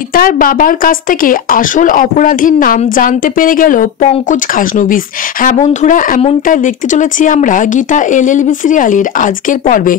গীতার বাবার কাছ থেকে আসল অপরাধীর নাম জানতে পেরে গেল পঙ্কজ খাসনবিশ। হ্যাঁ বন্ধুরা, এমনটাই দেখতে চলেছি আমরা গীতা এলএলবি সিরিয়ালের আজকের পর্বে।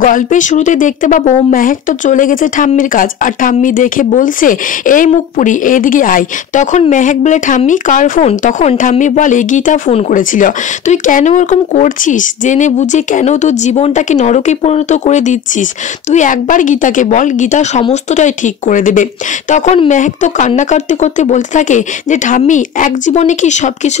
গল্পের শুরুতে দেখতে পাবো মেহেক তো চলে গেছে ঠাম্মির কাজ, আর ঠাম্মি দেখে বলছে এই মুখপুরি এইদিকে আয়। তখন মেহেক বলে ঠাম্মি কার ফোন? তখন ঠাম্মি বলে গীতা ফোন করেছিল। তুই কেন এরকম করছিস? জেনে বুঝে কেন তোর জীবনটাকে নরকে পরিণত করে দিচ্ছিস? তুই একবার গীতাকে বল, গীতা সমস্তটাই ঠিক করে দেবে। তখন মেহেক তো কান্না করতে করতে বলতে থাকে যে ঠাম্মি, এক জীবনে কি সব কিছু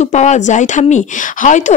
পাওয়া যায় ঠাম্মি? হয়তো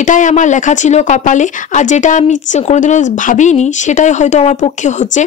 এটাই আমার লেখা ছিল কপালে, আর যেটা আমি কোনোদিনও ভাবিনি সেটাই হয়তো আমার পক্ষে হচ্ছে।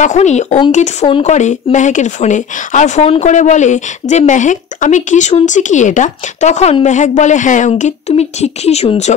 তখনই অঙ্কিত ফোন করে মেহেকের ফোনে, আর ফোন করে বলে যে মেহেক, আমি কি শুনছি কি এটা? তখন মেহেক বলে হ্যাঁ অঙ্কিত, তুমি ঠিকই শুনছো।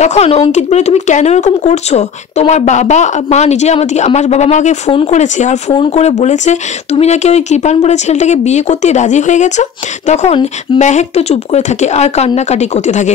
তখন অঙ্কিত বলে তুমি কেন এরকম করছো? তোমার বাবা মা নিজে আমার বাবা মাকে ফোন করেছে, আর ফোন করে বলেছে তুমি নাকি ওই কৃপান বলে ছেলেটাকে বিয়ে করতে রাজি হয়ে গেছো। তখন মেহেক তো চুপ করে থাকে আর কান্নাকাটি করতে থাকে।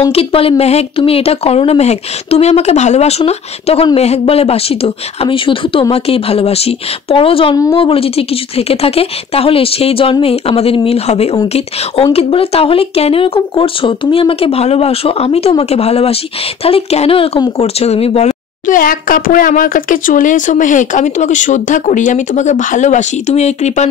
অঙ্কিত বলে মেহেক, তুমি এটা করো না মেহেক, তুমি আমাকে ভালোবাসো না? তখন মেহেক বলে বাসি তো, আমি শুধু তোমাকেই ভালোবাসি। পরজন্ম বলে যদি কিছু থেকে থাকে তাহলে সেই জন্মে আমাদের মিল হবে অঙ্কিত। অঙ্কিত বলে তাহলে কেন এরকম করছো? তুমি আমাকে ভালোবাসো, আমি তোমাকে ভালোবাসি, তাহলে কেন এরকম করছো তুমি বলো? তো এক কাপড়ে আমার কাছে চলে এসো মেহেক, আমি তোমাকে শ্রদ্ধা করি, আমি তোমাকে ভালোবাসি। তুমি ওই কৃপান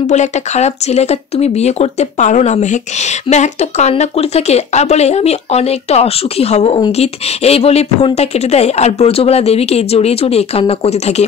বলে একটা খারাপ ছেলেকে তুমি বিয়ে করতে পারো না মেহেক। মেহেক তো কান্না করে থাকে আর বলে আমি অনেকটা অসুখী হব অঙ্কিত। এই বলে ফোনটা কেটে দেয় আর ব্রজবালা দেবীকে জড়িয়ে জড়িয়ে কান্না করতে থাকে।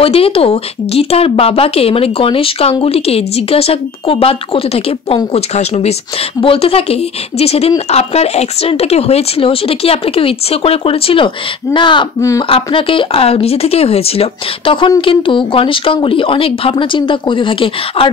ওইদিকে তো গীতার বাবাকে মানে গণেশ গাঙ্গুলিকে জিজ্ঞাসাবাদ করতে থাকে পঙ্কজ খাসনবিশ। বলতে থাকে যে সেদিন আপনার অ্যাক্সিডেন্টটা কি হয়েছিল সেটা কি আপনাকে ইচ্ছে করে করেছিল না আপনাকে নিজে থেকেই হয়েছিল? তখন কিন্তু গণেশ গাঙ্গুলি অনেক ভাবনা চিন্তা করতে থাকে আর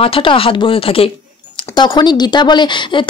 মাথাটা হাত বলতে থাকে। তখনই গীতা বলে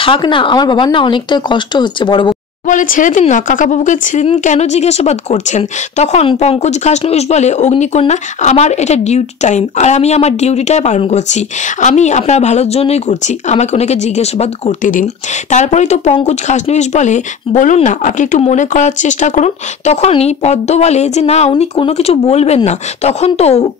থাক না, আমার বাবার না অনেকটাই কষ্ট হচ্ছে বড় বলে ছেড়ে দিন না, কাকাবাবুকে ছেড়ে দিন, কেন জিজ্ঞাসাবাদ করছেন? তখন পঙ্কজ খাসনবিশ বলে অগ্নিকন্যা, আমার এটা ডিউটি টাইম আর আমি আমার ডিউটিটাই পালন করছি, আমি আপনার ভালোর জন্যই করছি, আমাকে ওনাকে জিজ্ঞাসাবাদ করতে দিন। তারপরেই তো পঙ্কজ খাসনবিশ বলে বলুন না, আপনি একটু মনে করার চেষ্টা করুন। তখনই পদ্ম বলে যে না, উনি কোনো কিছু বলবেন না। তখন তো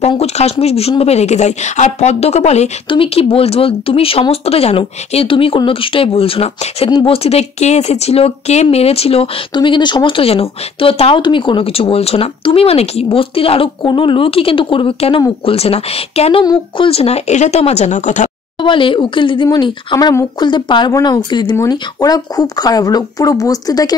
পঙ্কজ খাসনবিশ ভীষণভাবে রেগে যায় আর পদ্মকে বলে তুমি কি বলছো, তুমি সমস্তটা জানো কিন্তু তুমি কোনো কিছুটাই বলছো না। সেদিন বস্তিতে কে এসেছিল, কে মেরেছিল, তুমি কিন্তু সমস্ত জানো, তো তাও তুমি কোনো কিছু বলছো না। তুমি মানে কি, বস্তির আরো কোনো লোকই কিন্তু করবে, কেন মুখ খুলছে না, কেন মুখ খুলছে না, এটা তো আমার জানার কথা। বলে উকিল দিদিমণি, আমরা মুখ খুলতে পারবো না উকিল দিদিমণি, ওরা খুব খারাপ লোক, পুরো বস্তিটাকে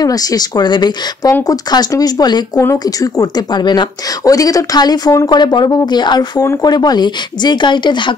ওরা শেষ করে দেবে। পঙ্কজ খাসনবিশ বলে কোনো কিছুই করতে পারবে না। ওইদিকে তো ঠালি ফোন করে বড়বাবুকে আর ফোন করে বলে যে গাড়িটা ধাক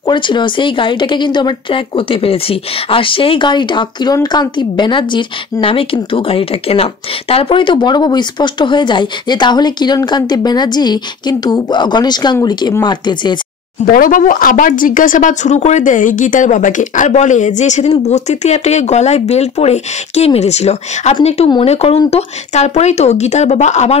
করেছিল সেই গাড়িটাকে কিন্তু আমরা ট্র্যাক করতে পেরেছি, আর সেই গাড়িটা কিরণকান্তি ব্যানার্জির নামে কিন্তু গাড়িটা কেনা। তারপরেই তো বড়বাবু স্পষ্ট হয়ে যায় যে তাহলে কিরণকান্তি ব্যানার্জি কিন্তু গণেশ গাঙ্গুলিকে মারতে চেয়েছে। বড়বাবু আবার জিজ্ঞাসাবাদ শুরু করে দেয় গীতার বাবাকে আর বলে যে সেদিন বস্তিতে আপনাকে গলায় বেল্ট পরে কে মেরেছিল, আপনি একটু মনে করুন তো। তারপরেই তো গীতার বাবা আবার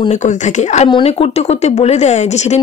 মনে করতে থাকে আর মনে করতে করতে বলে দেয় যে সেদিন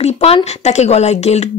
কৃপান তাকে গলায়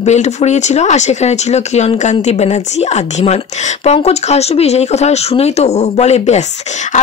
বেল্ট পরিয়েছিল আর সেখানে ছিল কিরণকান্তি ব্যানার্জি আর ধীমান। পঙ্কজ খাসনবিশ এই কথা শুনেই তো বলে ব্যাস,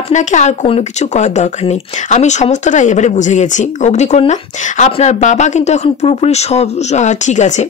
আপনাকে আর কোনো কিছু করার দরকার নেই, আমি সমস্তটা এবারে বুঝে গেছি অগ্নিকন্যা। আপনার বাবা কিন্তু এখন পুরোপুরি সব ঠিক আছে,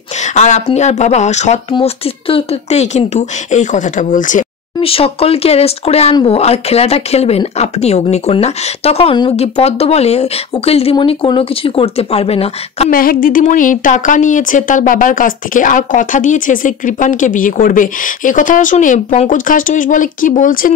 আর আপনি আর বাবা সৎ মস্তিষ্কতেই কিন্তু এই কথাটা বলছে। আমি সকলকে অ্যারেস্ট করে আনবো আর খেলাটা খেলবেন আপনি অগ্নিকন্যা। তখন পদ্ম বলে উকিল দিদিমণি কোনো কিছুই করতে পারবে না, কারণ মেহেক দিদিমণি টাকা নিয়েছে তার বাবার কাছ থেকে আর কথা দিয়েছে সে কৃপানকে বিয়ে করবে। এ কথা শুনে পঙ্কজ খাসনবিশ বলে কি বলছেন,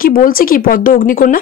কি বলছে কি পদ্ম অগ্নিকন্যা?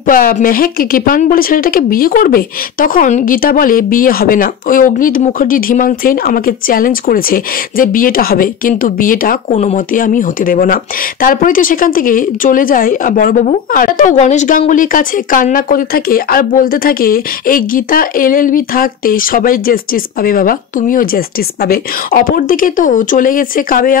মেহেক কৃপান বলে ছেলেটাকে বিয়ে করবে? তখন গীতা বলে বিয়ে হবে না, ওই অগ্নিত মুখার্জি ধীমান সেন আমাকে চ্যালেঞ্জ করেছে যে বিয়েটা হবে, কিন্তু বিয়েটা কোনো মতে আমি হতে দেব না। তারপরে তো সেখান থেকে চলে যায় বড়বাবু, আর তো গণেশ গাঙ্গুলির কাছে কান্না করতে থাকে আর বলতে থাকে এই গীতা এলএলবি থাকতে সবাই জাস্টিস পাবে বাবা, তুমিও জাস্টিস পাবে। অপরদিকে তো চলে গেছে কাবেয়া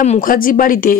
মুখার্জি বাড়িতে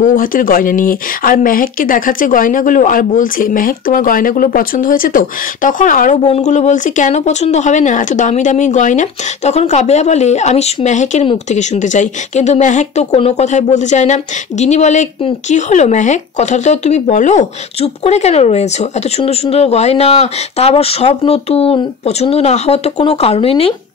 বউ হাতের গয়না নিয়ে, আর মেহেককে দেখাচ্ছে গয়নাগুলো আর বলছে মেহেক তোমার গয়নাগুলো পছন্দ হয়েছে তো? তখন আরও বোনগুলো বলছে কেন পছন্দ হবে না, এত দামি দামি গয়না। তখন কাবেয়া বলে আমি মেহেকের মুখ থেকে শুনতে চাই, কিন্তু মেহেক তো কোনো কথাই বলতে চায় না। গিনি বলে কি হলো মেহেক, কথাটা তুমি বলো, চুপ করে কেন রয়েছো? এত সুন্দর সুন্দর গয়না, তা আবার সব নতুন, পছন্দ না হওয়ার তো কোনো কারণই নেই।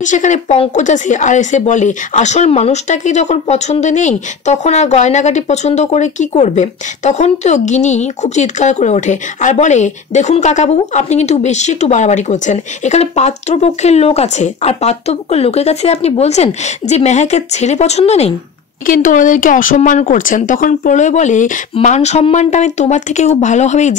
সেখানে পঙ্কজ আসে আর এসে বলে আসল মানুষটাকে যখন পছন্দ নেই তখন আর গয়নাগাটি পছন্দ করে কি করবে। তখন তো গিনি খুব চিৎকার করে ওঠে আর বলে দেখুন কাকাবাবু, আপনি কিন্তু বেশি একটু বাড়াবাড়ি করছেন। এখানে পাত্রপক্ষের লোক আছে আর পাত্রপক্ষের লোকের কাছে আপনি বলছেন যে মেহেকের ছেলে পছন্দ নেই, কিন্তু ওনাদেরকে অসম্মান করছেন। তখন প্রলয় বলে মান সম্মানটা আমি তোমার থেকে খুব ভালোভাবেই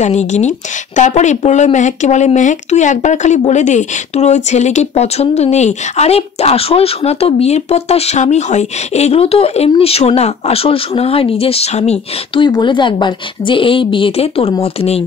জানি গিনি। তারপরে প্রলয় মেহেককে বলে মেহেক তুই একবার খালি বলে দে তোর ওই ছেলেকে পছন্দ নেই। আরে আসল সোনা তো বিয়ের পর তার স্বামী হয়, এগুলো তো এমনি সোনা, আসল সোনা হয় নিজের স্বামী। তুই বলে দে একবার যে এই বিয়েতে তোর মত নেই।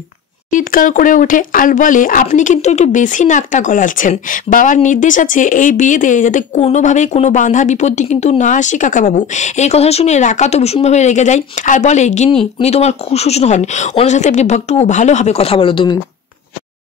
চিৎকার করে ওঠে আর বলে আপনি কিন্তু একটু বেশি নাকটা গলাচ্ছেন। বাবার নির্দেশ আছে এই বিয়েতে যাতে কোনোভাবে কোনো বাধা বিপত্তি কিন্তু না আসে কাকাবাবু। এই কথা শুনে রাকা তো ভীষণভাবে রেগে যায় আর বলে গিন্নি উনি তোমার খুব শ্বশুর হন, ওনার সাথে আপনি একটু ভালোভাবে কথা বলো তুমি।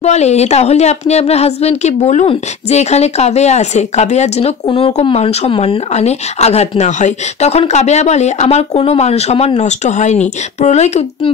বলে যে তাহলে আপনি আপনার হাজবেন্ডকে বলুন যে এখানে কাবেয়া আছে, কাবেয়ার জন্য কোনো রকম মান সম্মান আঘাত না হয়। তখন কাবেয়া বলে আমার কোনো মান সম্মান নষ্ট হয়নি, প্রলয়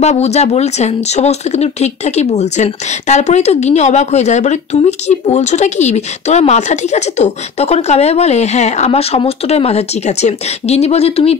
বাবু যা বলছেন সমস্ত কিন্তু ঠিকঠাকই বলছেন। তারপরেই তো গিনি অবাক হয়ে যায়, বলে তুমি কি বলছোটা কি, তোমার মাথা ঠিক আছে তো? তখন কাবেয়া বলে হ্যাঁ আমার সমস্তটাই মাথা ঠিক আছে। গিনি বলছে তুমি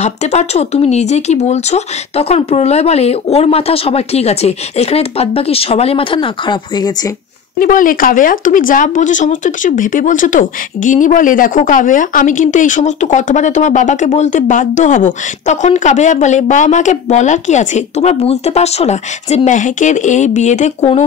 ভাবতে পারছো তুমি নিজে কি বলছো? তখন প্রলয় বলে ওর মাথা সবার ঠিক আছে, এখানে বাদবাকি সবারই মাথা না খারাপ হয়ে গেছে। গিনি বলে কাবেয়া তুমি যা বলছো সমস্ত কিছু ভেবে বলছো তো? গিনি বলে দেখো কাবেয়া আমি কিন্তু এই সমস্ত কথাবার্তা তোমার বাবাকে বলতে বাধ্য হব। তখন কাবেয়া বলে বাবা মাকে বলার কি আছে, তোমরা বুঝতে পারছো না যে মেহেকের এই বিয়েতে কোনো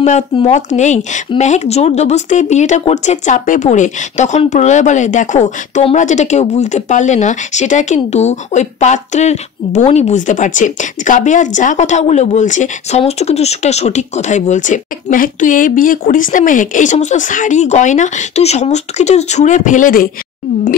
মত নেই, মেহেক জোর জবরদস্তি এই বিয়েটা করছে চাপে পড়ে। তখন প্রলয় বলে দেখো তোমরা যেটা কেউ বুঝতে পারলে না সেটা কিন্তু ওই পাত্রের বোনই বুঝতে পারছে। কাবেয়া যা কথাগুলো বলছে সমস্ত কিন্তু সঠিক কথাই বলছে। মেহেক তুই এই বিয়ে করিস না মেহেক, এই সমস্ত শাড়ি গয়না তুই সমস্ত কিছু ছুঁড়ে ফেলে দে,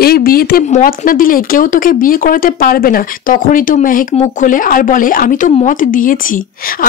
এই বিয়েতে মত না দিলে কেউ তোকে বিয়ে করাতে পারবে না। তখনই তো মেহেক মুখ খোলে আর বলে আমি তো মত দিয়েছি,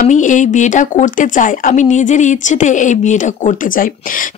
আমি এই বিয়েটা করতে চাই, আমি নিজের ইচ্ছেতে এই বিয়েটা করতে চাই।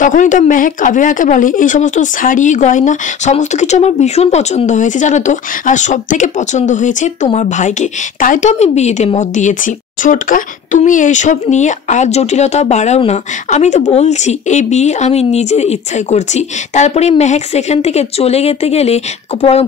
তখনই তো মেহেক কাবেয়াকে বলে এই সমস্ত শাড়ি গয়না সমস্ত কিছু আমার ভীষণ পছন্দ হয়েছে জানো তো, আর সব থেকে পছন্দ হয়েছে তোমার ভাইকে, তাই তো আমি বিয়েতে মত দিয়েছি। ছোটকা তুমি এইসব নিয়ে আর জটিলতা বাড়াও না, আমি তো বলছি এই বিয়ে আমি নিজের ইচ্ছায় করছি। তারপরে মেহেক সেখান থেকে চলে যেতে গেলে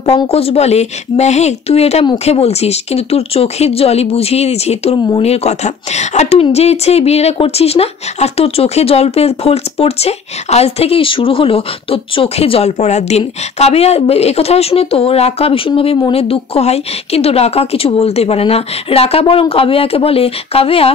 পঙ্কজ বলে মেহেক তুই এটা মুখে বলছিস কিন্তু তোর চোখের জলই বুঝিয়ে দিচ্ছে তোর মনের কথা, আর তুই নিজের ইচ্ছে এই বিয়েটা করছিস না আর তোর চোখে জল পড়ছে। আজ থেকেই শুরু হলো তোর চোখে জল পড়ার দিন। কাবেয়া এ কথা শুনে তো রাকা ভীষণভাবে মনে দুঃখ হয়, কিন্তু রাকা কিছু বলতে পারে না। রাকা বরং কাবেয়াকে বলে কাবেয়া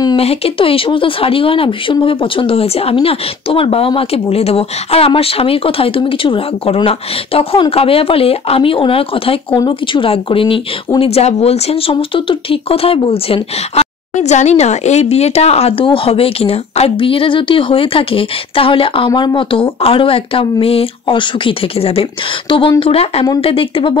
মেহেকের তো এই সমস্ত শাড়ি গয়না ভীষণভাবে পছন্দ হয়েছে, আমি না তোমার বাবা মাকে বলে দেবো, আর আমার স্বামীর কথায় তুমি কিছু রাগ করো না। তখন কাবেয়া বলে আমি ওনার কথায় কোনো কিছু রাগ করিনি, উনি যা বলছেন সমস্ত তো ঠিক কথাই বলছেন। আমি জানি না এই বিয়েটা আদৌ হবে কিনা, আর বিয়েটা যদি হয়ে থাকে তাহলে আমার মতো আরও একটা মেয়ে অসুখী থেকে যাবে। তো বন্ধুরা এমনটা দেখতে পাবো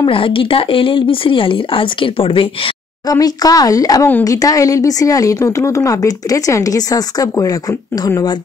আমরা গীতা এলএলবি সিরিয়ালের আজকের পর্বে। আগামীকাল এবং গীতা এলএলবি সিরিয়ালের নতুন নতুন আপডেট পেতে চ্যানেলটিকে সাবস্ক্রাইব করে রাখুন। ধন্যবাদ।